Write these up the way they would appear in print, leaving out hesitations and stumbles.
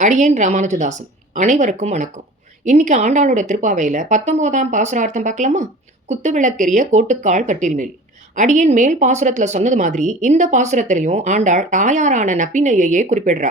அடியேன் ராமானுஜதாசன். அனைவருக்கும் வணக்கம். இன்னைக்கு ஆண்டாளோட திருப்பாவையில 19ஆம் பாசுரார்த்தம் பார்க்கலாமா? குத்து விளக்கெரிய கோட்டுக்கால் கட்டில் மேல். அடியேன் மேல் பாசுரத்துல சொன்னது மாதிரி இந்த பாசுரத்திலையும் ஆண்டாள் தாயாரான நப்பினையே குறிப்பிடுறா.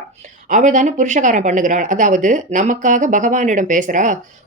அவள் தானே புருஷகாரம் பண்ணுகிறாள், அதாவது நமக்காக பகவானிடம் பேசுறா.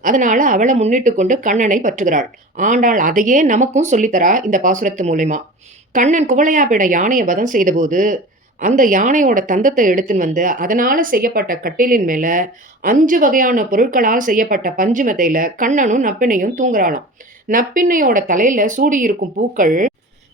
அதனால அவளை முன்னிட்டு கொண்டு கண்ணனை பற்றுகிறாள். ஆண்டாள் அதையே நமக்கும் சொல்லித்தரா இந்த பாசுரத்து மூலயமா. கண்ணன் குவளையாபிட யானையை வதம் செய்தபோது அந்த யானையோட தந்தத்தை எடுத்துன்னு வந்து அதனால செய்யப்பட்ட கட்டிலின் மேல 5 வகையான பொருட்களால் செய்யப்பட்ட பஞ்சு மெத்தையில கண்ணனும் நப்பினையும் தூங்குறாளாம். நப்பின்னையோட தலையில சூடி இருக்கும் பூக்கள்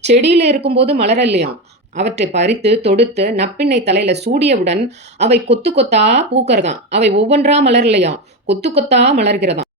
செடியில இருக்கும்போது மலரல்லையாம். அவற்றை பறித்து தொடுத்து நப்பின்னை தலையில சூடியவுடன் அவை கொத்து கொத்தா பூக்கறதாம். அவை ஒவ்வொன்றா மலரலையாம், கொத்து கொத்தா மலர்கிறதாம்.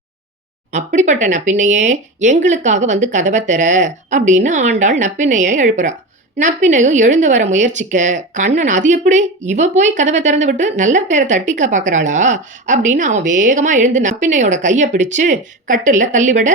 அப்படிப்பட்ட நப்பின்னையே எங்களுக்காக வந்து கதவை தர அப்படின்னு ஆண்டாள் நப்பின்னையை எழுப்புறா. நப்பினையும் எழுந்து வர முயற்சிக்க கண்ணன் அது எப்படி இவ போய் கதவை திறந்து விட்டு நல்ல பேரை தட்டிக்க பாக்குறாளா அப்படின்னு அவன் வேகமா எழுந்து நப்பினையோட கையை பிடிச்சு கட்டில்ல தள்ளிவிட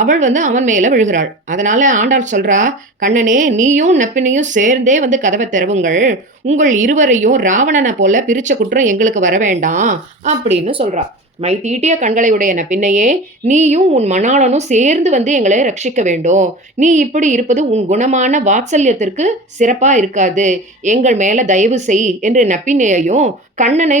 அவள் வந்து அவன் மேல விழுகிறாள். அதனால ஆண்டாள் சொல்றா, கண்ணனே நீயும் நப்பினையும் சேர்ந்தே வந்து கதவை திறவுங்கள், உங்கள் இருவரையும் ராவணனை போல பிரிச்ச குற்றம் எங்களுக்கு வர வேண்டாம் அப்படின்னு சொல்றா. மை தீட்டிய கண்களை உடைய நப்பின்னையே, நீயும் உன் மணாளனும் சேர்ந்து வந்து எங்களை ரட்சிக்க வேண்டும். நீ இப்படி இருப்பது உன் குணமான வாத்சல்யத்திற்கு சிறப்பா இருக்காது. எங்கள் மேல தயவு செய் என்று நப்பின்னையையும் கண்ணனை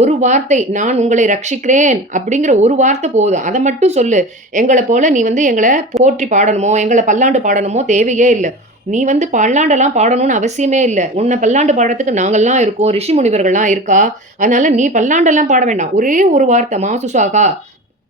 ஒரு வார்த்தை, நான் உங்களை ரட்சிக்கிறேன் அப்படிங்கிற ஒரு வார்த்தை போதும், அதை மட்டும் சொல்லு. எங்களை போல நீ வந்து எங்களை போற்றி பாடணுமோ எங்களை பல்லாண்டு பாடணுமோ தேவையே இல்லை. நீ வந்து பல்லாண்டெல்லாம் பாடணும்னு அவசியமே இல்லை. உன்னை பல்லாண்டு பாடுறதுக்கு நாங்கள்லாம் இருக்கோம், ரிஷி முனிவர்கள்லாம் இருக்கா. அதனால நீ பல்லாண்டெல்லாம் பாட வேண்டாம். ஒரே ஒரு வார்த்தை, மாசுசாகா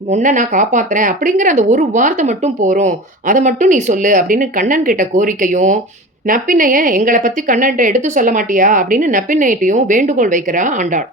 உன்னை நான் காப்பாத்துறேன் அப்படிங்கிற அந்த ஒரு வார்த்தை மட்டும் போறோம், அதை மட்டும் நீ சொல்லு அப்படின்னு கண்ணன் கிட்ட கோரிக்கையும், நப்பினைய எங்களை பத்தி கண்ணன்ட்ட எடுத்து சொல்ல மாட்டியா அப்படின்னு நப்பினையிட்டையும் வேண்டுகோள் வைக்கிறா ஆண்டாள்.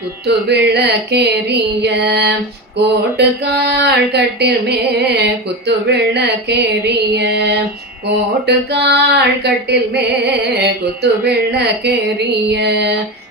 குத்து விளக்கேறிய கோட்டுக்கால் கட்டில் மே, குத்து விளக்கேறிய கோட்டுக்கால் கட்டில் மே, குத்து விளக்கேறிய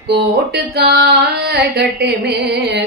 கோட்டுக்கால் கட்டில் மே,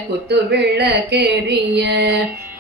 குத்து விளக்கேறிய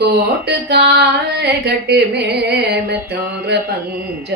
கோட்டுக்கால் கட்டில் மே, மெத்தோன்ற பஞ்ச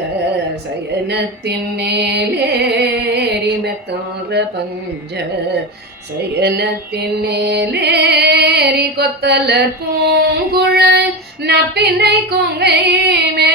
சயனத்தின் மேலேறி, மெத்தோன்ற பஞ்ச சயனத்தின் மேலேறி கொத்தலர் பூங்குழல் நப்பினை கொங்கை மே,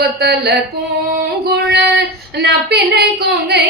கொத்தலர் பூங்குழல் நப்பினை கொங்கை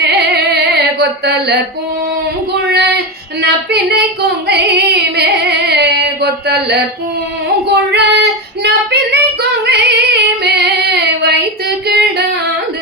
மே, கொத்தலர் பூங்குழல் நப்பினை கொங்கை மே, கொத்தலர் பூங்குழல் நப்பினை கொங்கை மே, வைத்து கிடாந்த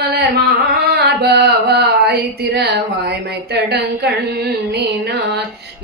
மலர் மார்பவாய் திறவாய் மைத்தடங்கண்ணினார்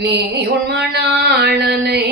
நீ உன் மணாளனை,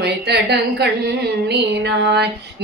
மைத்தடங்கண்ணினாய்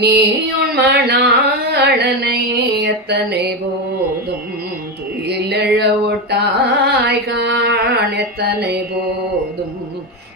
நீ உன் மணாளனை, எத்தனை போதும் துயிலெழ ஒட்டாய் காண், எத்தனை போதும்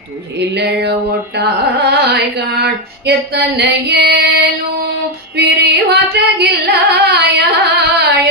துயிலெழ ஒட்டாய் காண், எத்தனை ஏலும் பிரிவாற்றகில்லாயா,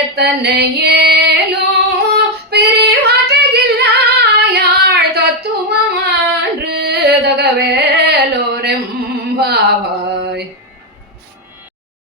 எத்தனை ஏலும் பிரிவாற்றகில்லாயாள், தத்துவமான்று தகவேலோரெம்பாவாய்.